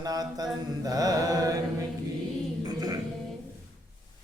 सनातन धर्म की।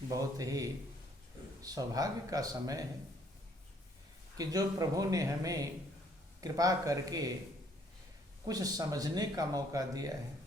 बहुत ही सौभाग्य का समय है कि जो प्रभु ने हमें कृपा करके कुछ समझने का मौका दिया है,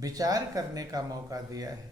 विचार करने का मौका दिया है,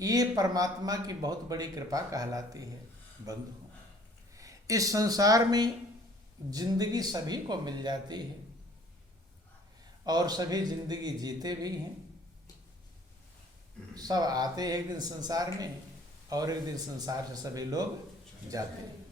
ये परमात्मा की बहुत बड़ी कृपा कहलाती है। बंधु, इस संसार में जिंदगी सभी को मिल जाती है और सभी जिंदगी जीते भी हैं। सब आते हैं एक दिन संसार में और एक दिन संसार से सभी लोग जाते हैं।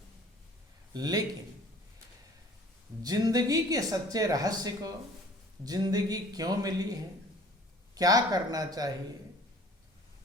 लेकिन जिंदगी के सच्चे रहस्य को, जिंदगी क्यों मिली है, क्या करना चाहिए,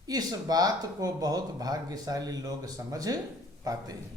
इस बात को बहुत भाग्यशाली लोग समझ पाते हैं।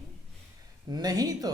नहीं तो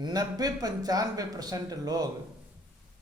90-95% लोग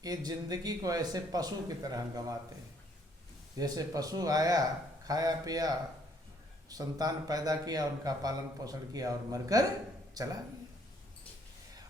ये जिंदगी को ऐसे पशु की तरह गंवाते हैं। जैसे पशु आया, खाया पिया, संतान पैदा किया, उनका पालन पोषण किया और मरकर चला गया,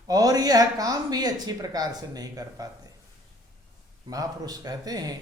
और यह काम भी अच्छी प्रकार से नहीं कर पाते। महापुरुष कहते हैं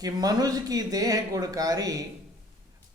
कि मनुष्य की देह गुणकारी,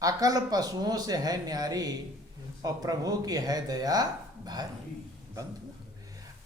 अकल पशुओं से है न्यारी, और प्रभु की है दया भारी। बंधु,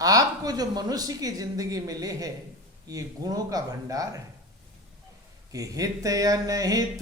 आपको जो मनुष्य की जिंदगी मिली है, ये गुणों का भंडार है कि हित अनहित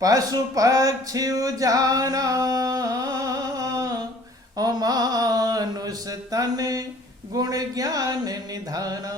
पशु पक्षी जाना, और मानुष तन गुण ज्ञान निधाना।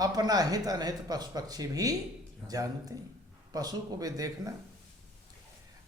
अपना हित अनहित पशु पक्षी भी जानते हैं। पशु को भी देखना,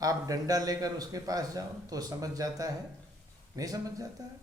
आप डंडा लेकर उसके पास जाओ तो समझ जाता है, नहीं समझ जाता है।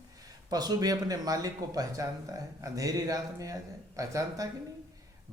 पशु भी अपने मालिक को पहचानता है, अंधेरी रात में आ जाए पहचानता कि नहीं,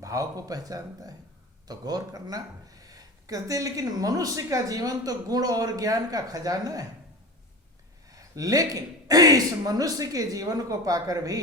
भाव को पहचानता है। तो गौर करना कहते। लेकिन मनुष्य का जीवन तो गुण और ज्ञान का खजाना है। लेकिन इस मनुष्य के जीवन को पाकर भी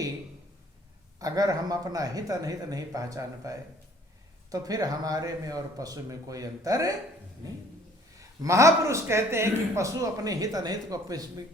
अगर हम अपना हित अनहित नहीं पहचान पाए तो फिर हमारे में और पशु में कोई अंतर नहीं। महापुरुष कहते हैं कि पशु अपने हित अनहित को,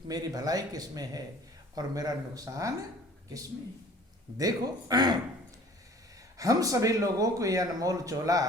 मेरी भलाई किसमें है और मेरा नुकसान किसमें है। देखो, हम सभी लोगों को यह अनमोल चोला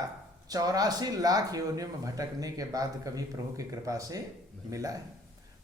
84 लाख योनियों में भटकने के बाद कभी प्रभु की कृपा से मिला है।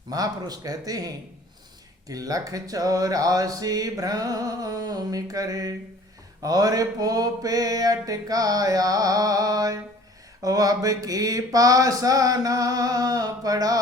महापुरुष कहते हैं कि 184 भ्रम करे और पोपे अटकाया, अब की पासा ना पड़ा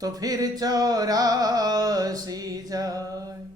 तो फिर 84 जाए।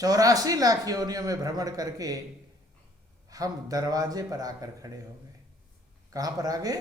84 लाख योनियों में भ्रमण करके हम दरवाजे पर आकर खड़े हो गए। कहाँ पर आ गए?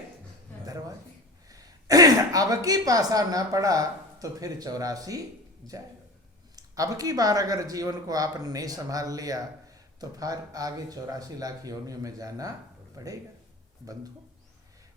दरवाजे। अब की पासा ना पड़ा तो फिर 84 जाए। अब की बार अगर जीवन को आपने नहीं संभाल लिया तो फिर आगे 84 लाख योनियों में जाना पड़ेगा। बंधु,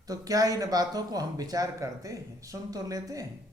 तो क्या इन बातों को हम विचार करते हैं? सुन तो लेते हैं,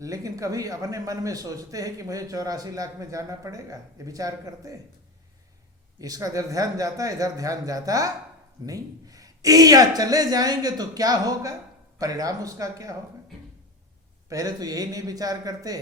लेकिन कभी अपने मन में सोचते हैं कि मुझे 84 लाख में जाना पड़ेगा? ये विचार करते हैं? इसका इधर ध्यान जाता है, इधर ध्यान जाता नहीं। या चले जाएंगे तो क्या होगा, परिणाम उसका क्या होगा? पहले तो यही नहीं विचार करते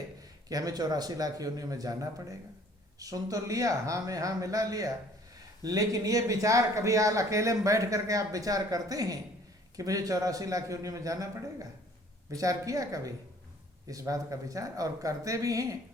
कि हमें 84 लाख योनियों में जाना पड़ेगा। सुन तो लिया, हाँ में हाँ मिला लिया, लेकिन ये विचार कभी आप अकेले में बैठ करके आप विचार करते हैं कि मुझे 84 लाख योनियों में जाना पड़ेगा? विचार किया कभी इस बात का विचार? और करते भी हैं,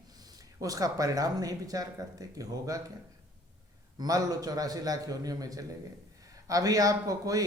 उसका परिणाम नहीं विचार करते कि होगा क्या। मान लो 84 लाख योनियों में चले गए, अभी आपको कोई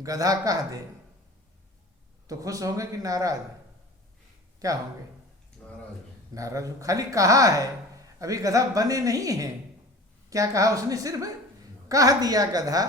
गधा कह दे तो खुश होंगे कि नाराज? क्या होंगे? नाराज। खाली कहा है, अभी गधा बने नहीं हैं। क्या कहा उसने? सिर्फ कह दिया गधा,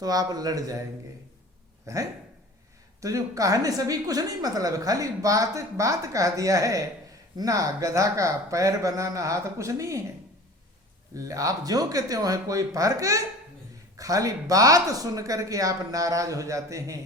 तो आप लड़ जाएंगे, है? तो जो कहने से भी कुछ नहीं मतलब, खाली बात कह दिया है ना। गधा का पैर बनाना हाथ कुछ नहीं है। आप जो कहते हो है कोई फर्क, खाली बात सुन करके आप नाराज हो जाते हैं।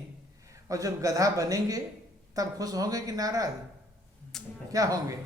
और जब गधा बनेंगे तब खुश होंगे कि नाराज? क्या होंगे?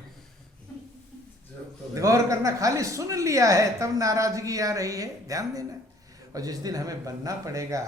गौर करना, खाली सुन लिया है तब नाराजगी आ रही है, ध्यान देना। और जिस दिन हमें बनना पड़ेगा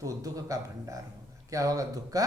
तो दुख का भंडार होगा। क्या होगा? दुख का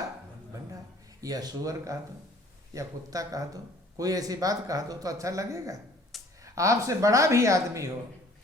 भंडार। या सुअर कह दो, या कुत्ता कह दो, कोई ऐसी बात कह दो तो अच्छा लगेगा? आपसे बड़ा भी आदमी हो,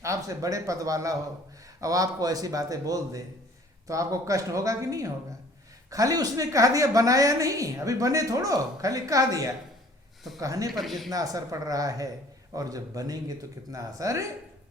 आपसे बड़े पद वाला हो, अब आपको ऐसी बातें बोल दे तो आपको कष्ट होगा कि नहीं होगा? खाली उसने कह दिया, बनाया नहीं, अभी बने थोड़ो, खाली कह दिया, तो कहने पर जितना असर पड़ रहा है और जब बनेंगे तो कितना असर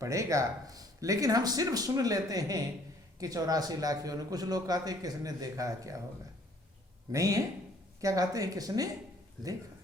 पड़ेगा। लेकिन हम सिर्फ सुन लेते हैं कि 84 लाखियों ने, कुछ लोग कहते हैं किसने देखा क्या होगा, नहीं है, क्या कहते हैं किसने देखा,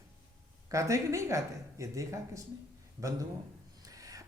कहते हैं कि नहीं कहते, ये देखा किसने? बंधुओं,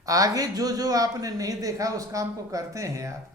आगे जो जो आपने नहीं देखा उस काम को करते हैं आप,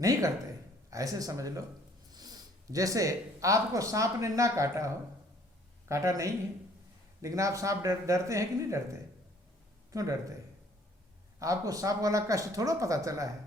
नहीं करते? ऐसे समझ लो जैसे आपको सांप ने ना काटा हो, काटा नहीं है, लेकिन आप सांप डरते हैं कि नहीं डरते? क्यों डरते हैं? आपको सांप वाला कष्ट थोड़ा पता चला है,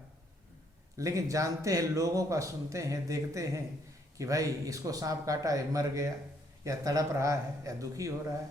लेकिन जानते हैं, लोगों का सुनते हैं, देखते हैं कि भाई इसको सांप काटा है, मर गया, या तड़प रहा है, या दुखी हो रहा है,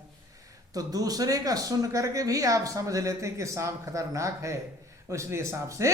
तो दूसरे का सुन करके भी आप समझ लेते हैं कि सांप खतरनाक है, इसलिए सांप से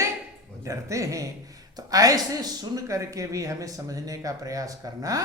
डरते हैं। तो ऐसे सुन करके भी हमें समझने का प्रयास करना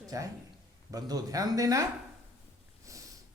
चाहिए। बंधु ध्यान देना,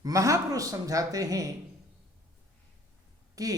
महापुरुष समझाते हैं कि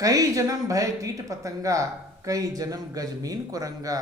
कई जन्म भय कीट पतंगा, कई जन्म गजमीन कुरंगा,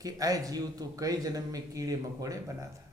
कि ऐ जीव तू कई जन्म में कीड़े मकोड़े बना था,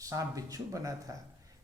सांप बिच्छू बना था।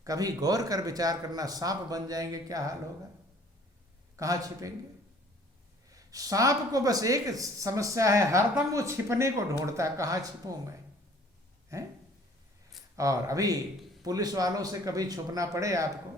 कभी गौर कर विचार करना, सांप बन जाएंगे क्या हाल होगा, कहाँ छिपेंगे? सांप को बस एक समस्या है, हरदम वो छिपने को ढूंढता है, कहाँ छिपूं मैं, है? और अभी पुलिस वालों से कभी छुपना पड़े आपको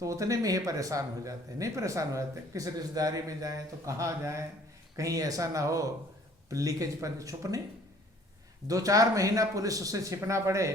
तो उतने में ही परेशान हो जाते हैं, नहीं परेशान हो जाते? किसी रिश्तेदारी में जाएं तो कहाँ जाएं, कहीं ऐसा ना हो लीकेज पर छुपने, 2-4 महीना पुलिस से छिपना पड़े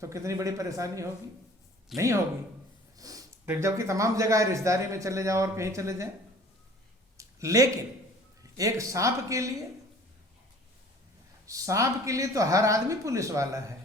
तो कितनी बड़ी परेशानी होगी, नहीं होगी? तो जबकि तमाम जगह रिश्तेदारी में चले जाओ और कहीं चले जाए, लेकिन एक सांप के लिए तो हर आदमी पुलिस वाला है,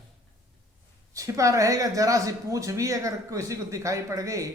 छिपा रहेगा, जरा सी पूंछ भी अगर किसी को दिखाई पड़ गई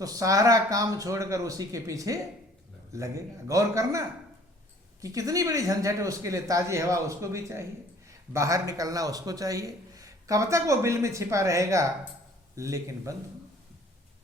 तो सारा काम छोड़कर उसी के पीछे लगेगा। गौर करना कि कितनी बड़ी झंझट है उसके लिए, ताजी हवा उसको भी चाहिए, बाहर निकलना उसको चाहिए, कब तक वो बिल में छिपा रहेगा? लेकिन बंधु,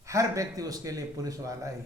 हर व्यक्ति उसके लिए पुलिस वाला ही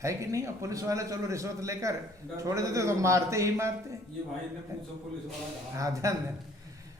है कि नहीं? और पुलिस वाले चलो रिश्वत लेकर छोड़ देते तो मारते ही मारते। ये भाई ने पूछो पुलिस वाला, हाँ ध्यान दें,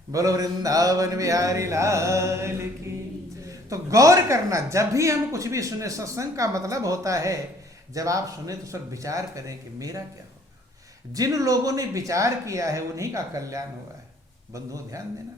बोलो वृंदावन बिहारी लाल की। तो गौर करना, जब भी हम कुछ भी सुने, सत्संग का मतलब होता है जब आप सुने तो सब विचार करें कि मेरा क्या होगा। जिन लोगों ने विचार किया है उन्हीं का कल्याण हुआ है। बंधुओं ध्यान देना,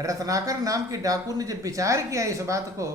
रत्नाकर नाम के डाकू ने जब विचार किया इस बात को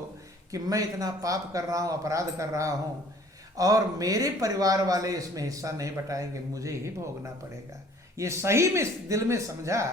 कि मैं इतना पाप कर रहा हूँ, अपराध कर रहा हूँ, और मेरे परिवार वाले इसमें हिस्सा नहीं बटाएंगे, मुझे ही भोगना पड़ेगा, ये सही में दिल में समझा,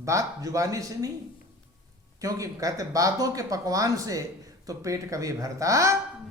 बात जुबानी से नहीं, क्योंकि कहते बातों के पकवान से तो पेट कभी भरता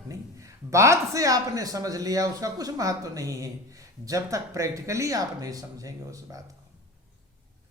नहीं। बात से आपने समझ लिया, उसका कुछ महत्व नहीं है जब तक प्रैक्टिकली आप नहीं समझेंगे उस बात को।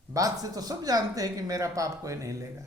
बात से तो सब जानते हैं कि मेरा पाप कोई नहीं लेगा,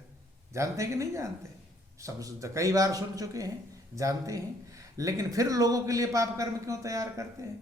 जानते हैं कि नहीं जानते? सब कई बार सुन चुके हैं, जानते हैं, लेकिन फिर लोगों के लिए पाप कर्म क्यों तैयार करते हैं?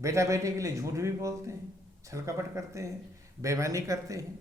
बेटा बेटी के लिए झूठ भी बोलते हैं, छल कपट करते हैं, बेईमानी करते हैं,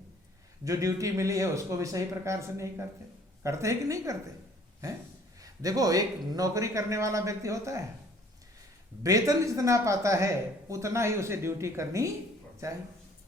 जो ड्यूटी मिली है उसको भी सही प्रकार से नहीं करते। करते हैं कि नहीं करते हैं? देखो, एक नौकरी करने वाला व्यक्ति होता है, वेतन जितना पाता है उतना ही उसे ड्यूटी करनी चाहिए,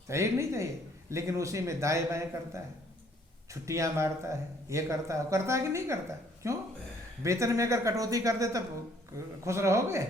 चाहिए नहीं चाहिए? लेकिन उसी में दाएं बाएं करता है, छुट्टियां मारता है, ये करता है कि नहीं करता? क्यों? वेतन में अगर कटौती कर दे तब खुश रहोगे,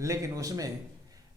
लेकिन उसमें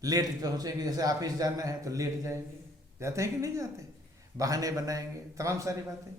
लेट पहुंचेंगे, जैसे ऑफिस जाना है तो लेट जाएंगे, जाते हैं कि नहीं जाते? बहाने बनाएंगे, तमाम सारी बातें।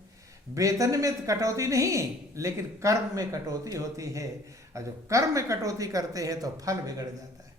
वेतन में कटौती नहीं, लेकिन कर्म में कटौती होती है, और जब कर्म में कटौती करते हैं तो फल बिगड़ जाता है।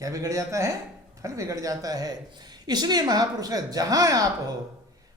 क्या बिगड़ जाता है? फल बिगड़ जाता है। इसलिए महापुरुष का जहां आप हो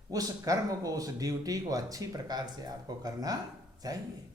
उस कर्म को, उस ड्यूटी को अच्छी प्रकार से आपको करना चाहिए।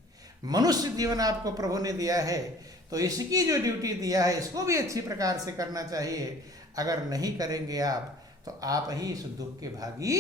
मनुष्य जीवन आपको प्रभु ने दिया है तो इसकी जो ड्यूटी दिया है इसको भी अच्छी प्रकार से करना चाहिए। अगर नहीं करेंगे आप तो आप ही इस दुख के भागी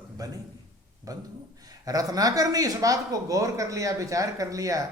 बनेंगे। बंधु, रत्नाकर ने इस बात को गौर कर लिया, विचार कर लिया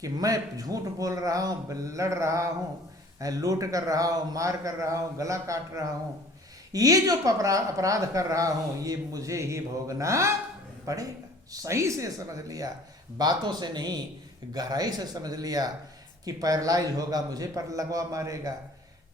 कि मैं झूठ बोल रहा हूँ, लड़ रहा हूँ, लूट कर रहा हूँ, मार कर रहा हूँ, गला काट रहा हूँ, ये जो अपराध कर रहा हूँ ये मुझे ही भोगना पड़ेगा। सही से समझ लिया, बातों से नहीं, गहराई से समझ लिया। कि पैरालाइज होगा, मुझे पर लगवा मारेगा,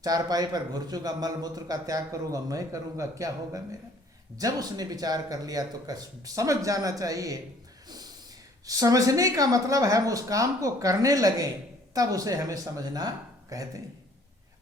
चारपाई पर घुर्चूंगा, मल मूत्र का त्याग करूंगा, मैं करूंगा, क्या होगा मेरा। जब उसने विचार कर लिया तो समझ जाना चाहिए। समझने का मतलब है हम उस काम को करने लगे, तब उसे हमें समझना कहते हैं।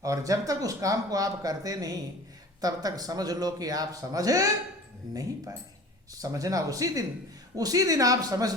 और जब तक उस काम को आप करते नहीं, तब तक समझ लो कि आप समझ नहीं पाए। समझना उसी दिन आप समझ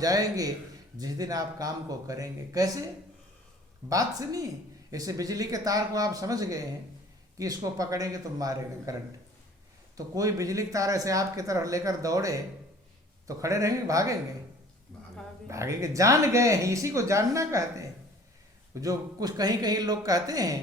जाएंगे जिस दिन आप काम को करेंगे। कैसे? बात से नहीं। जैसे बिजली के तार को आप समझ गए हैं कि इसको पकड़ेंगे तो मारेगा करंट, तो कोई बिजली के तार ऐसे आपकी तरफ लेकर दौड़े तो खड़े रहेंगे, भागेंगे? भागेंगे। जान गए हैं, इसी को जानना कहते हैं। जो कुछ कहीं लोग कहते हैं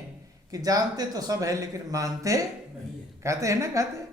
कि जानते तो सब है लेकिन मानते नहीं, कहते हैं ना, कहते हैं।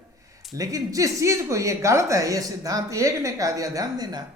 लेकिन जिस चीज को, ये गलत है, ये सिद्धांत एक ने कह दिया, ध्यान देना,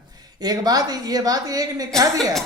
ये बात एक ने कह दिया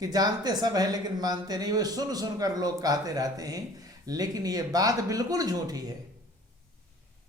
कि जानते सब है लेकिन मानते नहीं। वो सुन कर लोग कहते रहते हैं, लेकिन ये बात बिल्कुल झूठी है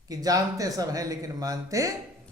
कि जानते सब है लेकिन मानते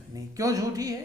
नहीं। क्यों झूठी है?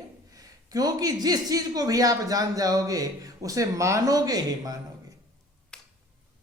क्योंकि जिस चीज को भी आप जान जाओगे उसे मानोगे ही मानोगे,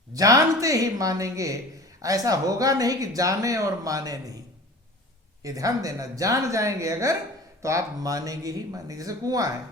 जानते ही मानेंगे। ऐसा होगा नहीं कि जाने और माने नहीं। ये ध्यान देना, जान जाएंगे अगर तो आप मानेंगे ही मानेंगे। जैसे कुआं है,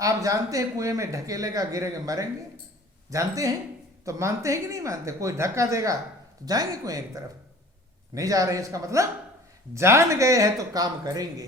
आप जानते हैं कुएं में ढकेलेगा, गिरेंगे, मरेंगे, जानते हैं तो मानते हैं कि नहीं मानते? कोई धक्का देगा तो जाएंगे कुएं की तरफ, नहीं जा रहे। इसका मतलब जान गए हैं तो काम करेंगे।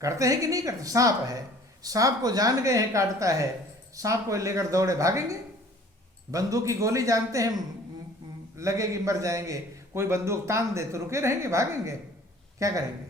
करते हैं कि नहीं करते? सांप है, सांप को जान गए हैं काटता है, सांप को लेकर दौड़े, भागेंगे? बंदूक की गोली जानते हैं लगेगी, मर जाएंगे, कोई बंदूक तान दे तो रुके रहेंगे, भागेंगे? क्या करेंगे?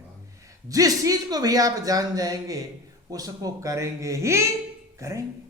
जिस चीज को भी आप जान जाएंगे उसको करेंगे ही करेंगे।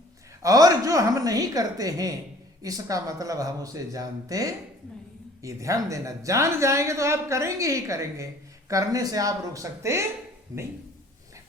और जो हम नहीं करते हैं इसका मतलब हम उसे जानते नहीं। ये ध्यान देना, जान जाएंगे तो आप करेंगे ही करेंगे, करने से आप रुक सकते नहीं।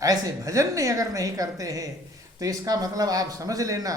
ऐसे भजन में अगर नहीं करते हैं तो इसका मतलब आप समझ लेना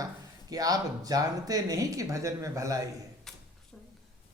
कि आप जानते नहीं कि भजन में भलाई है।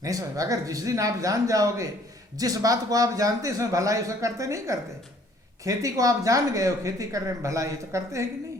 नहीं समझ? अगर जिस दिन आप जान जाओगे, जिस बात को आप जानते इसमें भलाई, उसे करते नहीं करते। खेती को आप जान गए हो, खेती करने में भलाई है तो करते हैं कि नहीं?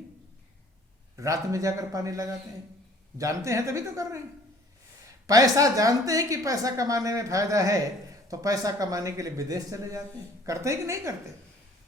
रात में जाकर पानी लगाते हैं, जानते हैं तभी तो कर रहे हैं। पैसा जानते हैं कि पैसा कमाने में फायदा है तो पैसा कमाने के लिए विदेश चले जाते हैं, करते हैं कि नहीं करते?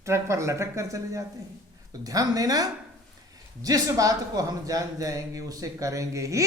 ट्रक पर लटक कर चले जाते हैं। तो ध्यान देना, जिस बात को हम जान जाएंगे उसे करेंगे ही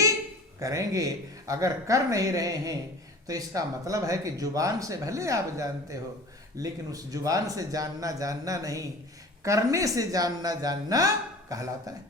करेंगे। अगर कर नहीं रहे हैं तो इसका मतलब है कि जुबान से भले आप जानते हो, लेकिन उस जुबान से जानना नहीं, करने से जानना कहलाता है।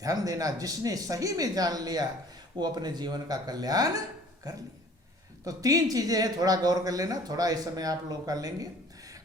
ध्यान देना, जिसने सही में जान लिया वो अपने जीवन का कल्याण कर लिया। तो 3 चीजें हैं, थोड़ा गौर कर लेना, थोड़ा इस समय आप लोग कर लेंगे।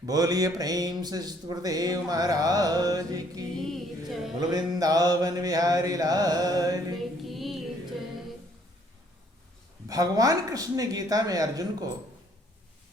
बोलिए प्रेम से गुरुदेव महाराज की, बोलो वृंदावन बिहारी लाल की। भगवान कृष्ण ने गीता में अर्जुन को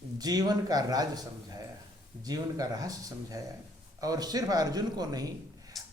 जीवन का राज समझाया, जीवन का रहस्य समझाया। और सिर्फ अर्जुन को नहीं,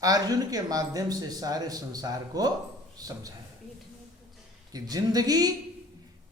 अर्जुन के माध्यम से सारे संसार को समझाया कि जिंदगी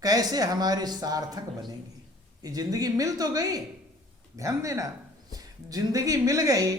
कैसे हमारी सार्थक बनेगी। ये जिंदगी मिल तो गई, ध्यान देना, जिंदगी मिल गई,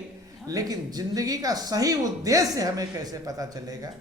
लेकिन जिंदगी का सही उद्देश्य हमें कैसे पता चलेगा,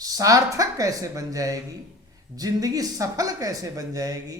सार्थक कैसे बन जाएगी, जिंदगी सफल कैसे बन जाएगी,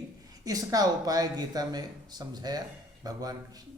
इसका उपाय गीता में समझाया भगवान कृष्ण।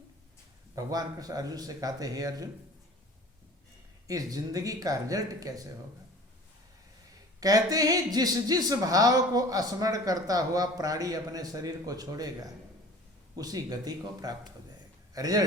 भगवान कृष्ण अर्जुन से कहते हैं, अर्जुन इस जिंदगी का रिजल्ट कैसे होगा? कहते हैं जिस भाव को स्मरण करता हुआ प्राणी अपने शरीर को छोड़ेगा उसी गति को प्राप्त हो जाएगा।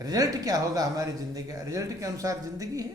रिजल्ट क्या होगा हमारी जिंदगी का? रिजल्ट के अनुसार जिंदगी है।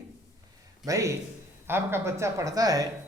भाई आपका बच्चा पढ़ता है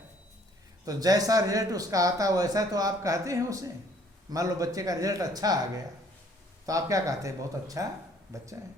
तो जैसा रिजल्ट उसका आता वैसा तो आप कहते हैं उसे। मान लो बच्चे का रिजल्ट अच्छा आ गया तो आप क्या कहते हैं? बहुत अच्छा बच्चा है।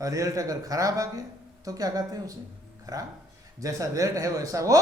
और रिजल्ट अगर खराब आ गया तो क्या कहते हैं उसे? खराब। जैसा रिजल्ट है वैसा वो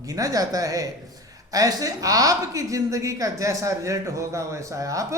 गिना जाता है। ऐसे आपकी जिंदगी का जैसा रिजल्ट होगा वैसा आप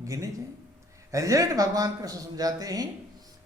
गिने जाए। रिजल्ट भगवान कृष्ण समझाते हैं,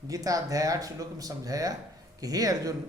गीता अध्याय 8 श्लोक में समझाया कि हे अर्जुन,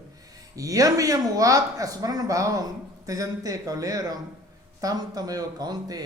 यम यम वाप स्मरण भावम त्यजन्ते कौलेरम तम तमेव कौन्ते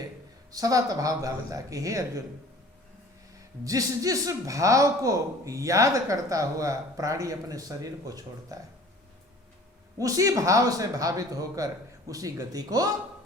सदा तभाव धावता। कि हे अर्जुन, जिस भाव को याद करता हुआ प्राणी अपने शरीर को छोड़ता है उसी भाव से भावित होकर उसी गति को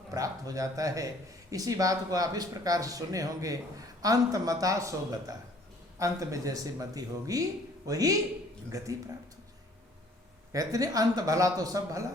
प्राप्त हो जाता है। इसी बात को आप इस प्रकार से सुने होंगे, अंत मता सो गता, अंत में जैसे मति होगी वही गति प्राप्त हो जाए। कहते नहीं अंत भला तो सब भला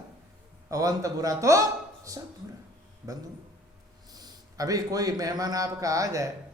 और अंत बुरा तो सब बुरा। बंधु, अभी कोई मेहमान आपका आ जाए,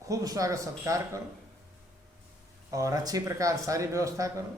खूब स्वागत सत्कार करो और अच्छी प्रकार सारी व्यवस्था करो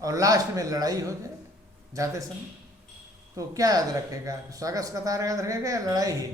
और लास्ट में लड़ाई हो जाए जाते समय, तो क्या याद रखेगा? स्वागत सत्कार याद रखेगा या लड़ाई ही?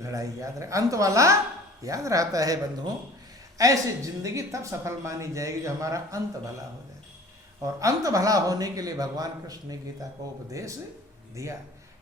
लड़ाई याद रहे, अंत वाला याद रहता है। बंधुओं, ऐसे जिंदगी तब सफल मानी जाएगी जो हमारा अंत भला हो जाए। और अंत भला होने के लिए भगवान कृष्ण ने गीता को उपदेश दिया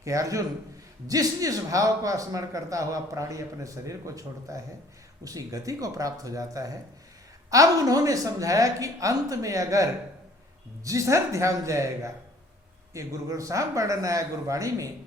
कि अर्जुन, जिस जिस भाव का स्मरण करता हुआ प्राणी अपने शरीर को छोड़ता है उसी गति को प्राप्त हो जाता है। अब उन्होंने समझाया कि अंत में अगर जिधर ध्यान जाएगा, ये गुरु ग्रंथ साहब वर्णन आया गुरबाणी में,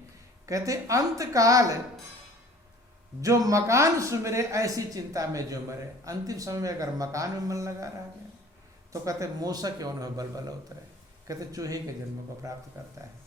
कहते अंत काल जो मकान सुमिरे ऐसी चिंता में जो मरे। अंतिम समय में अगर मकान में मन लगा रह गया तो कहते मूसक यौन में बलबल उतरे, कहते चूहे के जन्म को प्राप्त करता है।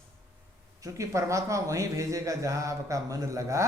क्योंकि परमात्मा वहीं भेजेगा जहां आपका मन लगा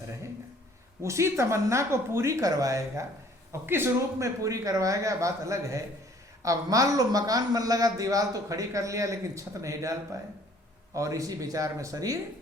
रहेगा, उसी तमन्ना को पूरी करवाएगा। और किस रूप में पूरी करवाएगा बात अलग है। अब मान लो मकान मन लगा, दीवार तो खड़ी कर लिया लेकिन छत नहीं डाल पाए, और इसी विचार में शरीर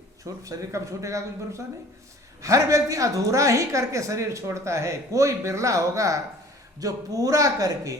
कब छूटेगा कुछ भरोसा नहीं। हर व्यक्ति अधूरा ही करके शरीर छोड़ता है, कोई बिरला होगा जो पूरा करके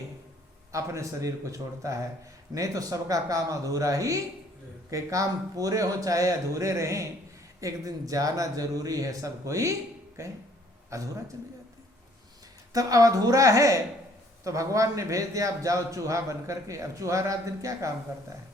अपने शरीर को छोड़ता है। नहीं तो सबका काम अधूरा ही, के काम पूरे हो चाहे अधूरे रहें, एक दिन जाना जरूरी है। सब कोई कहे अधूरा चले जाते। तब अब अधूरा है तो भगवान ने भेज दिया, अब जाओ चूहा बन करके। अब चूहा रात दिन क्या काम करता है?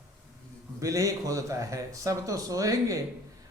बिल ही खोदता है। सब तो सोएंगे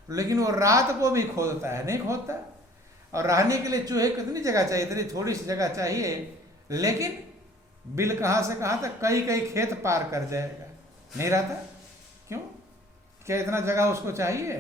लेकिन वो रात को भी खोदता है, नहीं खोदता। और रहने के लिए चूहे कितनी जगह चाहिए? इतनी थोड़ी सी जगह चाहिए, लेकिन बिल कहाँ से कहाँ तक कई कई खेत पार कर जाएगा, नहीं रहता। क्यों? क्या इतना जगह उसको चाहिए?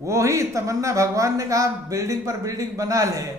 वो ही तमन्ना भगवान ने कहा बिल्डिंग पर बिल्डिंग बना ले।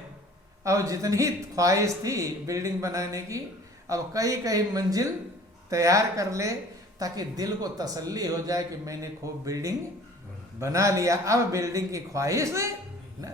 अब जितनी ख्वाहिश थी बिल्डिंग बनाने की, अब कई कई मंजिल तैयार कर ले ताकि दिल को तसल्ली हो जाए कि मैंने खूब बिल्डिंग बना लिया, अब बिल्डिंग की ख्वाहिश न।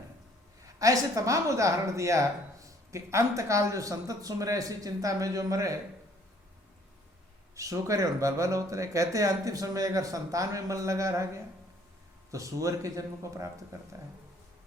ऐसे तमाम उदाहरण दिया कि अंत काल जो संतत सुमरे ऐसी चिंता में जो मरे, सो करे और बलबल उतरे। कहते हैं अंतिम समय अगर संतान में मन लगा रह गया तो सूअर के जन्म को प्राप्त करता है।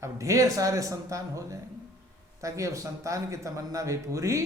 अब ढेर सारे संतान हो जाएंगे ताकि अब संतान की तमन्ना भी पूरी।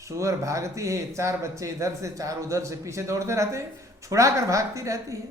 सूअर भागती है, 4 बच्चे इधर से 4 उधर से पीछे दौड़ते रहते हैं, छुड़ा कर भागती रहती है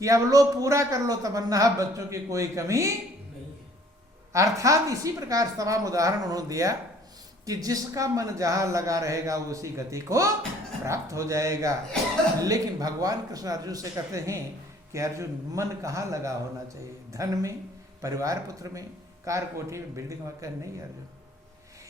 कि अब लो पूरा कर लो तमन्ना, बच्चों की कोई कमी नहीं। अर्थात इसी प्रकार से तमाम उदाहरण उन्होंने दिया कि जिसका मन जहां लगा रहेगा उसी गति को प्राप्त हो जाएगा। लेकिन भगवान कृष्ण अर्जुन से कहते हैं कि अर्जुन, मन कहाँ लगा होना चाहिए? धन में, परिवार पुत्र में, कार कोठी में, बिल्डिंग में? नहीं अर्जुन,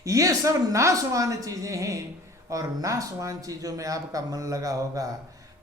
ये सब नाशवान चीजें हैं, और नाशवान चीजों में आपका मन लगा होगा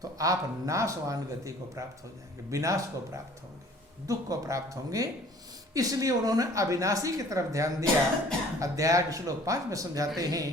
तो आप नाशवान गति को प्राप्त हो जाएंगे, विनाश को प्राप्त होंगे, दुख को प्राप्त होंगे। इसलिए उन्होंने अविनाशी की तरफ ध्यान दिया। अध्याय के श्लोक 5 में समझाते हैं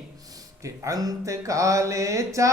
कि अंत काले चा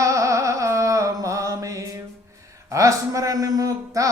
मामेव अस्मरन मुक्ता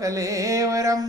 कलेवरम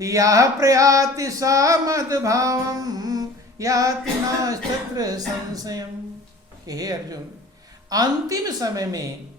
या प्रयाति सा मद्भावम याति नास्तत्र संशयम। हे अर्जुन, अंतिम समय में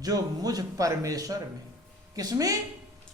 जो मुझ परमेश्वर में, किसमें?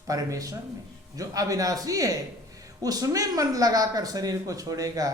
परमेश्वर में, जो अविनाशी है उसमें मन लगाकर शरीर को छोड़ेगा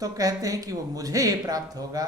तो कहते हैं कि वो मुझे ही प्राप्त होगा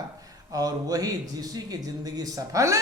और वही जिसी की जिंदगी सफल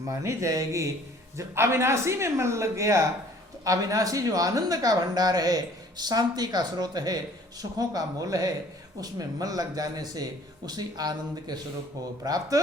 मानी जाएगी। जब अविनाशी में मन लग गया तो अविनाशी जो आनंद का भंडार है, शांति का स्रोत है, सुखों का मूल है, उसमें मन लग जाने से उसी आनंद के स्वरूप को प्राप्त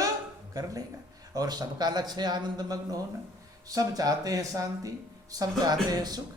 कर लेगा। और सबका लक्ष्य है आनंद मग्न होना। सब चाहते हैं शांति, सब चाहते हैं सुख।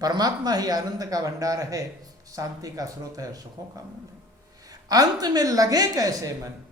परमात्मा ही आनंद का भंडार है, शांति का स्रोत है, सुखों का मूल है। अंत में लगे कैसे मन,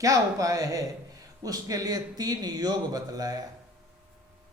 क्या उपाय है? उसके लिए 3 योग बतलाया,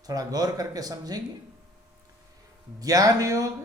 थोड़ा गौर करके समझेंगे। ज्ञान योग,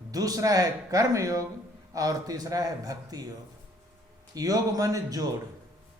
दूसरा है कर्म योग, और तीसरा है भक्ति योग। योग माने जोड़,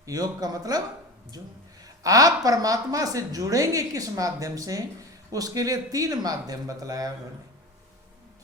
योग का मतलब जोड़। आप परमात्मा से जुड़ेंगे किस माध्यम से? उसके लिए 3 माध्यम बतलाया उन्होंने।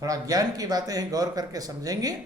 थोड़ा ज्ञान की बातें हैं, गौर करके समझेंगे।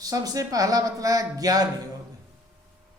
सबसे पहला बतलाया ज्ञान योग।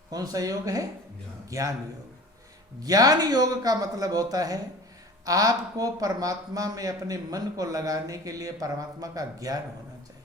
कौन सा योग है? ज्ञान योग। ज्ञान योग का मतलब होता है आपको परमात्मा में अपने मन को लगाने के लिए परमात्मा का ज्ञान होना चाहिए।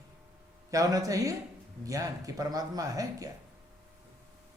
क्या होना चाहिए? ज्ञान, कि परमात्मा है क्या,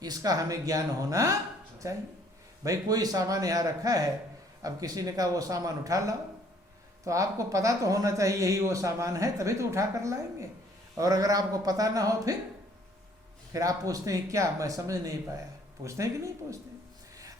इसका हमें ज्ञान होना चाहिए। भाई कोई सामान यहाँ रखा है, अब किसी ने कहा वो सामान उठा लाओ, तो आपको पता तो होना चाहिए यही वो सामान है, तभी तो उठा कर लाएंगे। और अगर आपको पता ना हो फिर आप पूछते हैं क्या, मैं समझ नहीं पाया। पूछते हैं कि नहीं पूछते?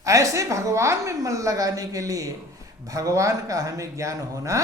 ऐसे भगवान में मन लगाने के लिए भगवान का हमें ज्ञान होना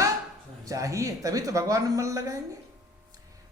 चाहिए, तभी तो भगवान में मन लगाएंगे।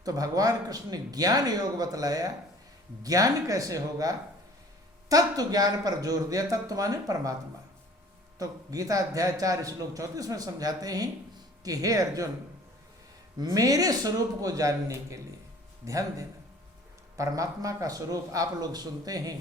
तो भगवान कृष्ण ने ज्ञान योग बतलाया। ज्ञान कैसे होगा? तत्व ज्ञान पर जोर दिया। तत्व माने परमात्मा। तो गीता अध्याय 4 श्लोक 34 में समझाते हैं कि हे अर्जुन, मेरे स्वरूप को जानने के लिए ध्यान देना। परमात्मा का स्वरूप आप लोग सुनते हैं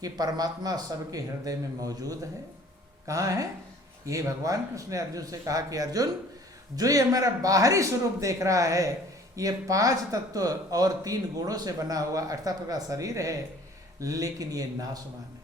कि परमात्मा सबके हृदय में मौजूद है। कहाँ है? ये भगवान कृष्ण ने अर्जुन से कहा कि अर्जुन, जो ये मेरा बाहरी स्वरूप देख रहा है, ये 5 तत्व और 3 गुणों से बना हुआ 8 प्रकार शरीर है, लेकिन ये नाशवान है।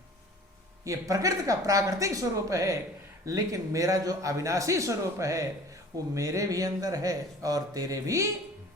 ये प्रकृति का प्राकृतिक स्वरूप है, लेकिन मेरा जो अविनाशी स्वरूप है वो मेरे भी अंदर है और तेरे भी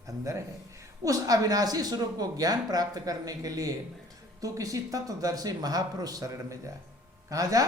अंदर है। उस अविनाशी स्वरूप को ज्ञान प्राप्त करने के लिए तू किसी तत्वदर्शी महापुरुष शरण में जा। कहाँ जा?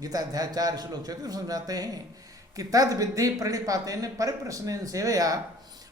गीता अध्याय 4 श्लोक 34 समझाते हैं कि तद विद्धि प्रणिपातेन परिप्रश्नेन सेवया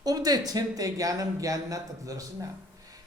उपदेक्षन्ते ज्ञानम ज्ञानिना तत्वदर्शिना।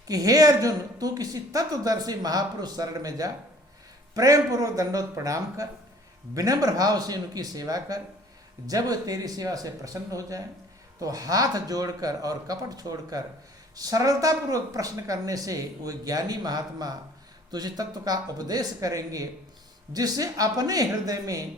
कि हे अर्जुन, तू किसी तत्वदर्शी महापुरुष शरण में जा, प्रेम पूर्वक दंडोत प्रणाम कर, विनम्र भाव से उनकी सेवा कर। जब वे तेरी सेवा से प्रसन्न हो जाए तो हाथ जोड़कर और कपट छोड़कर सरलता पूर्वक प्रश्न करने से वे ज्ञानी महात्मा तुझे तत्व का उपदेश करेंगे, जिससे अपने हृदय में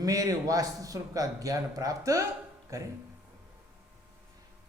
मेरे वास्तविक स्वरूप का ज्ञान प्राप्त करें।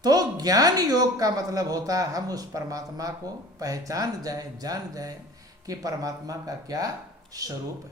तो ज्ञान योग का मतलब होता है हम उस परमात्मा को पहचान जाएं, जान जाएं कि परमात्मा का क्या स्वरूप है।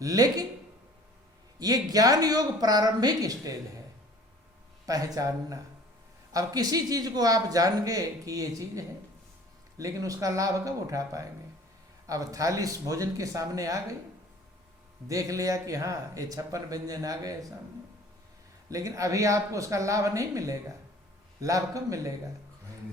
लेकिन ये ज्ञान योग प्रारंभिक स्टेज है, पहचानना। अब किसी चीज को आप जान गए कि ये चीज है, लेकिन उसका लाभ कब उठा पाएंगे? अब थाली भोजन के सामने आ गई, देख लिया कि हाँ ये 56 व्यंजन आ गए सामने, लेकिन अभी आपको उसका लाभ नहीं मिलेगा। लाभ कब मिलेगा?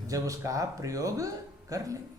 जब उसका आप प्रयोग कर लेंगे।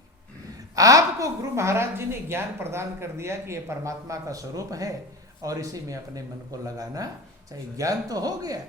आपको गुरु महाराज जी ने ज्ञान प्रदान कर दिया कि ये परमात्मा का स्वरूप है और इसी में अपने मन को लगाना चाहिए। ज्ञान तो हो गया,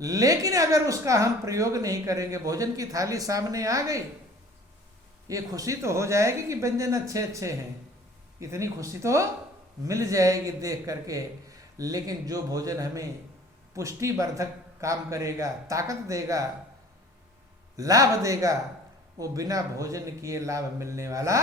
लेकिन अगर उसका हम प्रयोग नहीं करेंगे, भोजन की थाली सामने आ गई, ये खुशी तो हो जाएगी कि व्यंजन अच्छे अच्छे हैं, इतनी खुशी तो मिल जाएगी देख करके, लेकिन जो भोजन हमें पुष्टिवर्धक काम करेगा, ताकत देगा, लाभ देगा, वो बिना भोजन किए लाभ मिलने वाला।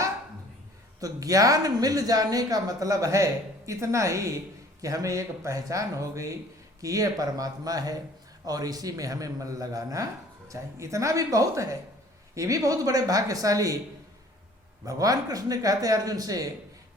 तो ज्ञान मिल जाने का मतलब है इतना ही कि हमें एक पहचान हो गई कि ये परमात्मा है और इसी में हमें मन लगाना चाहिए। इतना भी बहुत है, ये भी बहुत बड़े भाग्यशाली। भगवान कृष्ण ने कहते हैं अर्जुन से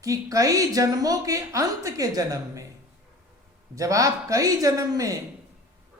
कि कई जन्मों के अंत के जन्म में, जब आप कई जन्म में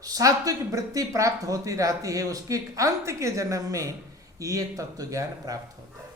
सात्विक वृत्ति प्राप्त होती रहती है, उसके अंत के जन्म में ये तत्व ज्ञान प्राप्त होता है।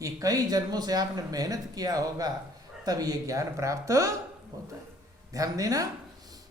ये कई जन्मों से आपने मेहनत किया होगा, तब ये ज्ञान प्राप्त होता है। ध्यान देना।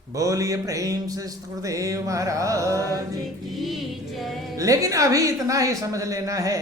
बोलिए प्रेम से गुरुदेव महाराज की जय। लेकिन अभी इतना ही समझ लेना है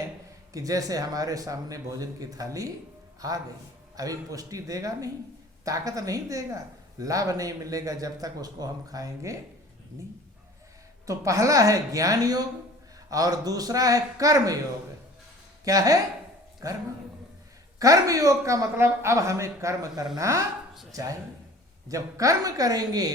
कि जैसे हमारे सामने भोजन की थाली आ गई, अभी पुष्टि देगा नहीं, ताकत नहीं देगा, लाभ नहीं मिलेगा जब तक उसको हम खाएंगे नहीं। तो पहला है ज्ञान योग और दूसरा है कर्म योग। क्या है? कर्म योग। कर्म योग का मतलब अब हमें कर्म करना चाहिए। जब कर्म करेंगे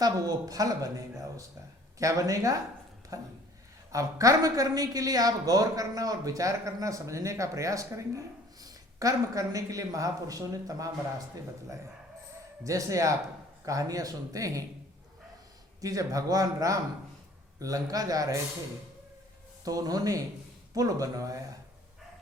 तब वो फल बनेगा उसका। क्या बनेगा? फल। अब कर्म करने के लिए आप गौर करना और विचार करना, समझने का प्रयास करेंगे। कर्म करने के लिए महापुरुषों ने तमाम रास्ते बतलाए। जैसे आप कहानियां सुनते हैं कि जब भगवान राम लंका जा रहे थे तो उन्होंने पुल बनवाया।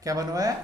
क्या बनवाया?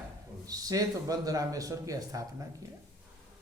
सेतु बंध रामेश्वर की स्थापना किया।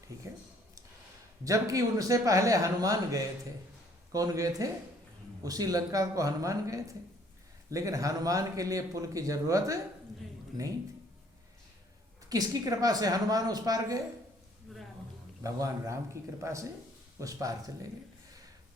ठीक है। जबकि उनसे पहले हनुमान गए थे। कौन गए थे? उसी लंका को हनुमान गए थे, लेकिन हनुमान के लिए पुल की जरूरत नहीं थी। किसकी कृपा से हनुमान उस पार गए? भगवान राम की कृपा से उस पार चले गए।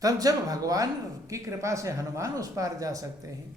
तब जब भगवान की कृपा से हनुमान उस पार जा सकते हैं,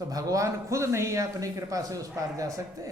तो भगवान खुद नहीं अपनी कृपा से उस पार जा सकते?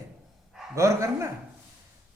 गौर करना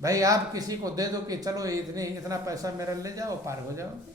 भाई, आप किसी को दे दो कि चलो इतना पैसा मेरा ले जाओ, पार हो जाओगे।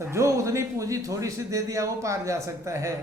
तो जो उतनी पूंजी थोड़ी सी दे दिया वो पार जा सकता है,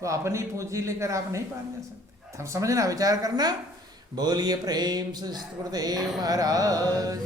तो अपनी पूंजी लेकर आप नहीं पार जा सकते। हम समझना, विचार करना। बोलिए प्रेम से गुरुदेव महाराज।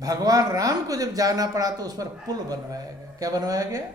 भगवान राम को जब जाना पड़ा तो उस पर पुल बनवाया गया। क्या बनवाया गया?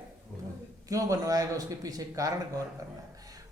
क्यों बनवाया गया? उसके पीछे कारण गौर करना।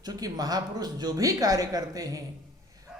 क्योंकि महापुरुष जो भी कार्य करते हैं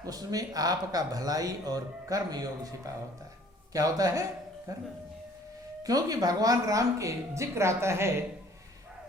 उसमें आपका भलाई और कर्म योग छिपा होता है। क्या होता है? कर्म। क्योंकि भगवान राम के जिक्र आता है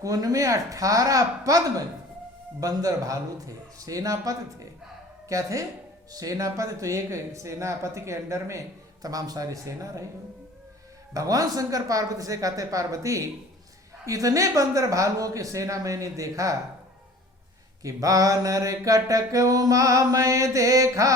कि उनमें 18 पद में बंदर भालू थे, सेनापति थे। क्या थे? सेनापति। तो एक सेनापति के अंडर में तमाम सारी सेना रही होगी। भगवान शंकर पार्वती से कहते, पार्वती इतने बंदर भालुओं की सेना मैंने देखा कि बानर कटक उमा मैं देखा,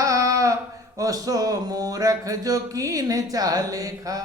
ओ सो मूरख जो कीन चाह लेखा।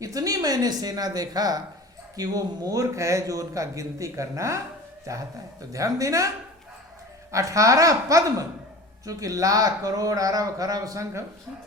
इतनी मैंने सेना देखा कि वो मूर्ख है जो उनका गिनती करना चाहता है। तो ध्यान देना, 18 पद्म, चूंकि लाख करोड़ अरब खरब संख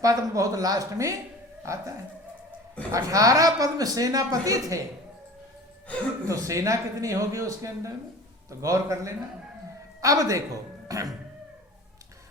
पद्म बहुत लास्ट में आता है। 18 पद्म सेनापति थे, तो सेना कितनी होगी उसके अंदर में? तो गौर कर लेना। अब देखो,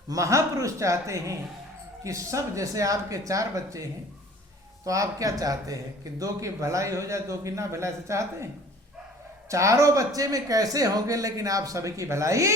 महापुरुष चाहते हैं कि सब, जैसे आपके 4 बच्चे हैं, तो आप क्या चाहते हैं कि 2 की भलाई हो जाए, 2 की ना भलाई से चाहते हैं। चारों बच्चे में कैसे होंगे, लेकिन आप सभी की भलाई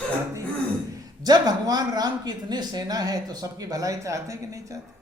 चाहते हैं। जब भगवान राम की इतनी सेना है तो सबकी भलाई चाहते हैं कि नहीं चाहते?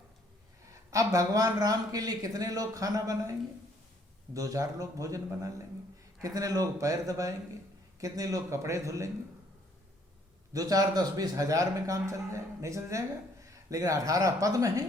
अब भगवान राम के लिए कितने लोग खाना बनाएंगे? 2-4 लोग भोजन बना लेंगे। कितने लोग पैर दबाएंगे? कितने लोग कपड़े धुलेंगे? 2-4 10-20 हजार में काम चल जाएगा? नहीं चल जाएगा। लेकिन 18 पद में है।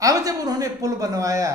अब जब उन्होंने पुल बनवाया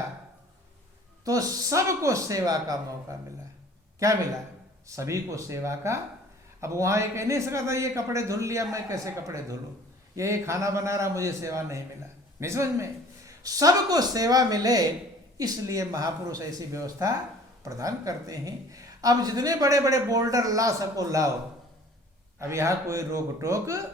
तो सबको सेवा का मौका मिला। क्या मिला? सभी को सेवा का। अब वहां ये कह नहीं सका था ये कपड़े धुल लिया, मैं कैसे कपड़े धुलूं, ये खाना बना रहा, मुझे सेवा नहीं मिला। नहीं समझ में? सबको सेवा मिले, इसलिए महापुरुष ऐसी व्यवस्था प्रदान करते हैं। अब जितने बड़े बड़े बोल्डर ला सको लाओ, अब यहाँ कोई रोक टोक,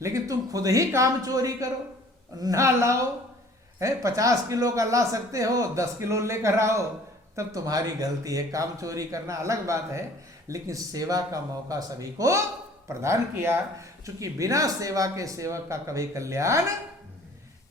लेकिन तुम खुद ही काम चोरी करो, ना लाओ। 50 किलो का ला सकते हो, 10 किलो लेकर आओ, तब तुम्हारी गलती है। काम चोरी करना अलग बात है, लेकिन सेवा का मौका सभी को प्रदान किया। क्योंकि बिना सेवा के सेवक का कभी कल्याण,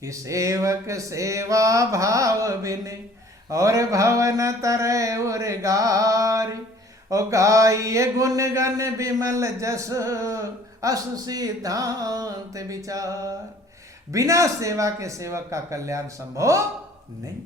कि सेवक सेवा भाव बिन और भवन तरय उर गारी, और गाइए गुण गण विमल जस अस सिद्धांत विचार। बिना सेवा के सेवक का कल्याण संभव नहीं।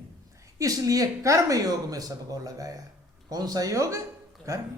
इसलिए कर्म योग में सबको लगाया। कौन सा योग? कर्म।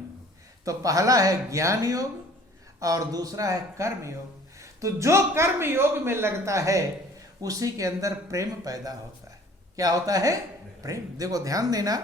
तो पहला है ज्ञान योग और दूसरा है कर्म योग। तो जो कर्म योग में लगता है उसी के अंदर प्रेम पैदा होता है। क्या होता है? प्रेम। देखो ध्यान देना,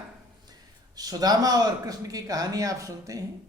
सुदामा और कृष्ण की कहानी आप सुनते हैं।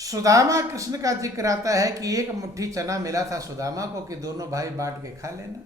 सुदामा कृष्ण का जिक्र आता है कि एक मुट्ठी चना मिला था सुदामा को कि दोनों भाई बांट के खा लेना।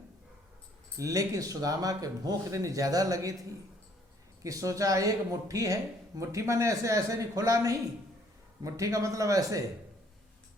लेकिन सुदामा के भूख इतनी ज्यादा लगी थी कि सोचा एक मुट्ठी है, मुट्ठी माने ऐसे ऐसे नहीं, खुला नहीं, मुट्ठी का मतलब ऐसे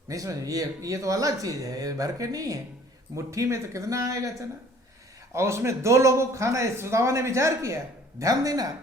नहीं समझ, ये तो अलग चीज है, ये भर के नहीं है। मुट्ठी में तो कितना आएगा चना, और उसमें 2 लोगों को खाना है। सुदामा ने विचार किया। ध्यान देना,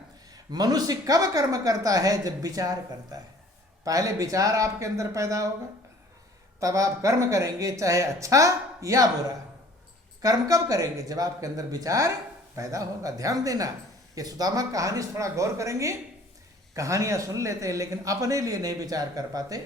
मनुष्य कब कर्म करता है? जब विचार करता है। पहले विचार आपके अंदर पैदा होगा, तब आप कर्म करेंगे, चाहे अच्छा या बुरा। कर्म कब करेंगे? जब आपके अंदर विचार पैदा होगा। ध्यान देना, ये सुदामा कहानी से थोड़ा गौर करेंगे। कहानियां सुन लेते हैं लेकिन अपने लिए नहीं विचार कर पाते।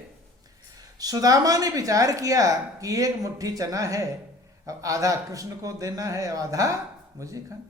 सुदामा ने विचार किया कि एक मुट्ठी चना है, अब आधा कृष्ण को देना है और आधा मुझे खाना।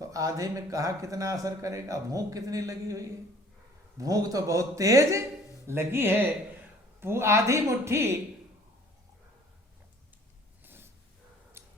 तो आधे में कहा कितना असर करेगा? भूख कितनी लगी हुई है, भूख तो बहुत तेज लगी है। आधी मुट्ठी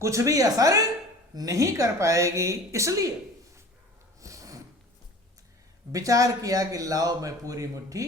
कुछ भी असर नहीं कर पाएगी। इसलिए विचार किया कि लाओ मैं पूरी मुट्ठी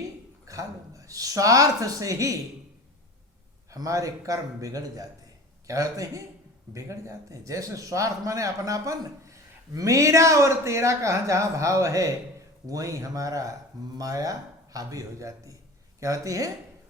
खा लूंगा। स्वार्थ से ही हमारे कर्म बिगड़ जाते हैं। क्या होते हैं? बिगड़ जाते हैं। जैसे स्वार्थ माने अपनापन, मेरा और तेरा का जहां भाव है वहीं हमारा माया हावी हो जाती है। क्या होती है?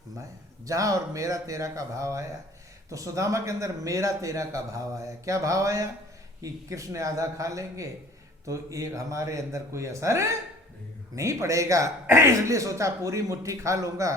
माया। जहां और मेरा तेरा का भाव आया, तो सुदामा के अंदर मेरा तेरा का भाव आया। क्या भाव आया? कि कृष्ण आधा खा लेंगे तो एक हमारे अंदर कोई असर नहीं पड़ेगा, इसलिए सोचा पूरी मुट्ठी खा लूंगा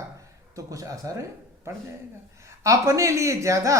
तो कुछ असर पड़ जाएगा। अपने लिए ज्यादा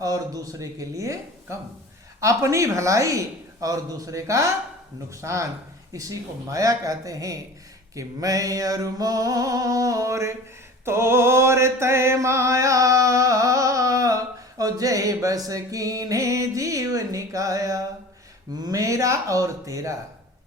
और दूसरे के लिए कम, अपनी भलाई और दूसरे का नुकसान। इसी को माया कहते हैं कि मैं और मोर तोर तय माया और जय बस कीन्हे जीव निकाया। मेरा और तेरा,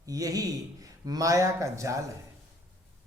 यही माया का जाल है।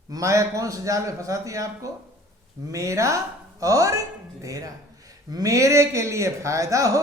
माया कौन से जाल में फंसाती है आपको? मेरा और तेरा। मेरे के लिए फायदा हो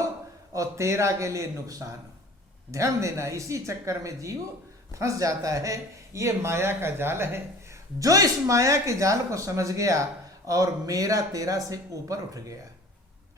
और तेरा के लिए नुकसान हो। ध्यान देना, इसी चक्कर में जीव फंस जाता है। ये माया का जाल है। जो इस माया के जाल को समझ गया और मेरा तेरा से ऊपर उठ गया,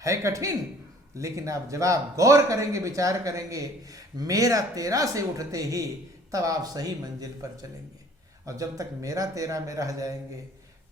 है कठिन, लेकिन आप जब आप गौर करेंगे, विचार करेंगे, मेरा तेरा से उठते ही तब आप सही मंजिल पर चलेंगे। और जब तक मेरा तेरा में रह जाएंगे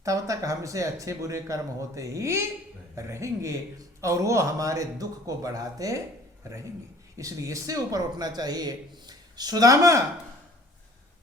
तब तक हमसे अच्छे बुरे कर्म होते ही रहेंगे और वो हमारे दुख को बढ़ाते रहेंगे। इसलिए इससे ऊपर उठना चाहिए। सुदामा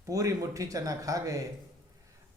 पूरी मुट्ठी चना खा गए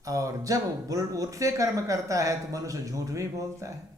और जब उल्टे कर्म करता है तो मनुष्य झूठ भी बोलता है।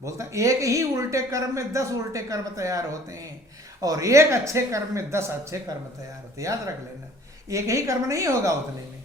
एक ही उल्टे कर्म में 10 उल्टे कर्म तैयार होते हैं और एक अच्छे कर्म में 10 अच्छे कर्म तैयार होते हैं। याद रख लेना, एक ही कर्म नहीं होगा उतने में।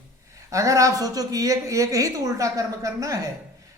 अगर आप सोचो कि एक ही तो उल्टा कर्म करना है,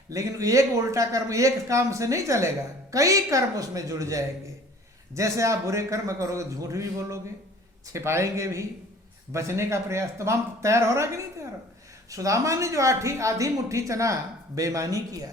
लेकिन एक उल्टा कर्म एक काम से नहीं चलेगा, कई कर्म उसमें जुड़ जाएंगे। जैसे आप बुरे कर्म करोगे, झूठ भी बोलोगे, छिपाएंगे भी, बचने का प्रयास, तमाम तैयार हो रहा कि नहीं तैयार हो। सुदामा ने जो आधी मुट्ठी चना बेईमानी किया,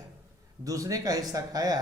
दूसरे का हिस्सा खाया।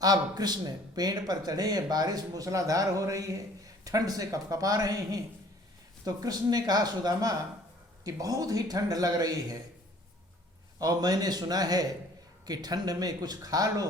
अब कृष्ण पेड़ पर चढ़े हैं, बारिश मूसलाधार हो रही है, ठंड से कपकपा रहे हैं। तो कृष्ण ने कहा सुदामा कि बहुत ही ठंड लग रही है और मैंने सुना है कि ठंड में कुछ खा लो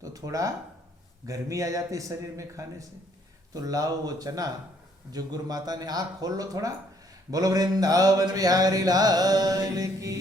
तो थोड़ा गर्मी आ जाती है शरीर में खाने से। तो लाओ वो चना जो गुरु माता ने, आँख खोल लो थोड़ा, बोलो वृंदावन बिहारी लाल की।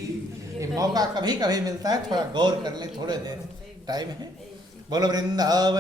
ये मौका कभी कभी मिलता है, थोड़ा गौर कर ले, थोड़े देर टाइम है। बोलो वृंदावन